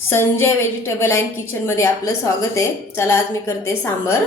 Sanjay vegetable and kitchen मध्ये आपलं स्वागत आहे। चला आज मी करते सांबर।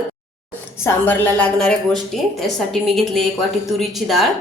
सांबरला लागणाऱ्या गोष्टी त्यासाठी मी घेतली 1 वाटी तुरीची डाळ,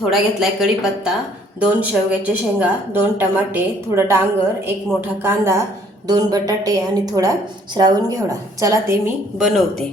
थोडा घेतलाय कढीपत्ता, 2 शेवग्याच्या शेंगा, 2 टमाटे, थोडा डांगर, 1 मोठा कांदा, 2 बटाटे आणि थोडा श्रावण घेवडा। चला ते मी बनवते।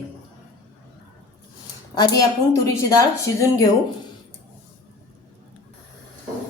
आधी आपण तुरीची डाळ शिजून घेऊ।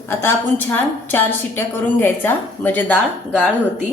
आता आपण छान 4 शिट्या करून घ्यायचा म्हणजे डाळ गाळ होती।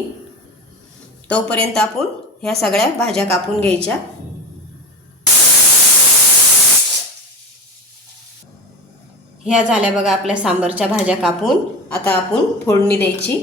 तोपर्यंत आपण ह्या सगळ्या भाज्या कापून घ्यायच्या। ह्या झाल्या बघा आपल्या सांबरच्या भाज्या कापून। आता आपण फोडणी द्यायची।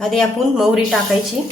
आधी आपण मोहरी टाकायची,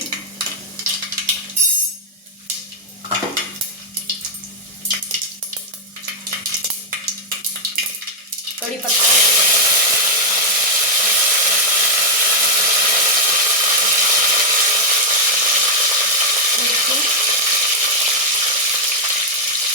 कढीपत्ता,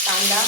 कांदा,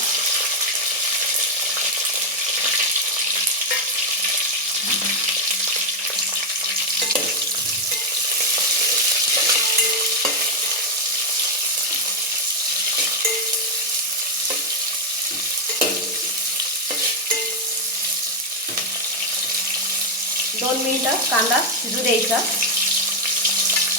दोन मिनिटं कांदा शिजू द्यायचा।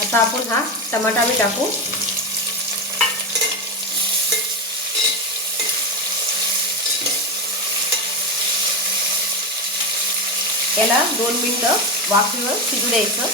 आता आपण हा टमाटा भी टाकू। याला 2 मिनिटं वाफेवर शिजू द्यायचं।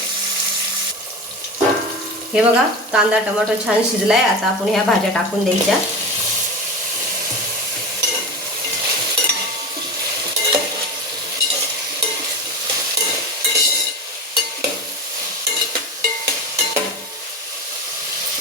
हे बघा कांदा टमाटो छान शिजलाय। आता आपण ह्या भाज्या टाकून द्यायच्या।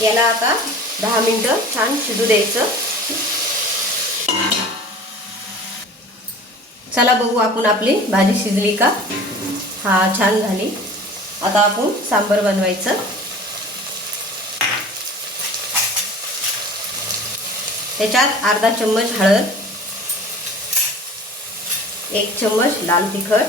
याला आता 10 मिनिटं छान शिजू द्यायचं। चला बघू आपण आपली भाजी शिजली का। हा छान झाली। आता आपण सांबर बनवायचं। त्याच्यात अर्धा चम्मच हळद, 1 चम्मच लाल तिखट,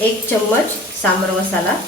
1 चम्मच सांबर मसाला,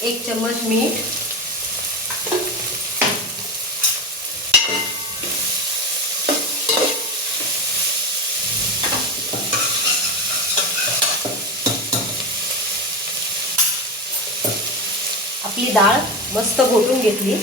1 चम्मच मीठ, आपली डाळ मस्त घोटून घेतली।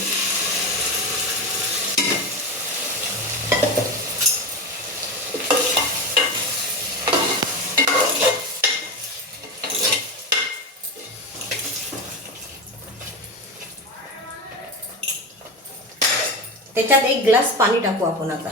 त्याच्यात 1 ग्लास पाणी टाकू आपण। आता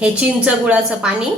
हे चिंच गुळाचं पाणी,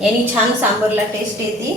यानी छान सांबरला टेस्ट येते।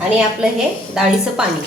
आणि आपलं हे डाळीचं पाणी,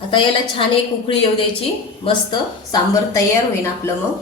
आता याला छान एक उकळी येऊ द्यायची। मस्त सांबर तयार होईल आपलं। मग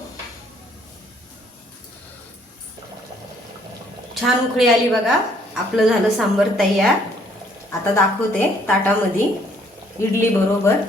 छान उकळी आली बघा, आपलं झालं सांबर तयार। आता दाखवते ताटामध्ये इडली बरोबर।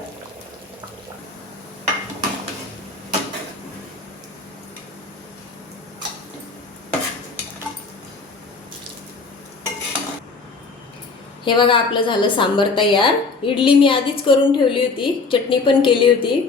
हे बघा आपलं झालं सांबर तयार। इडली मी आधीच करून ठेवली होती, चटणी पण केली होती।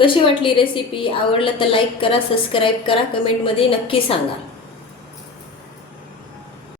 कशी वाटली रेसिपी? आवडलं तर लाईक करा, सबस्क्राईब करा, कमेंटमध्ये नक्की सांगा।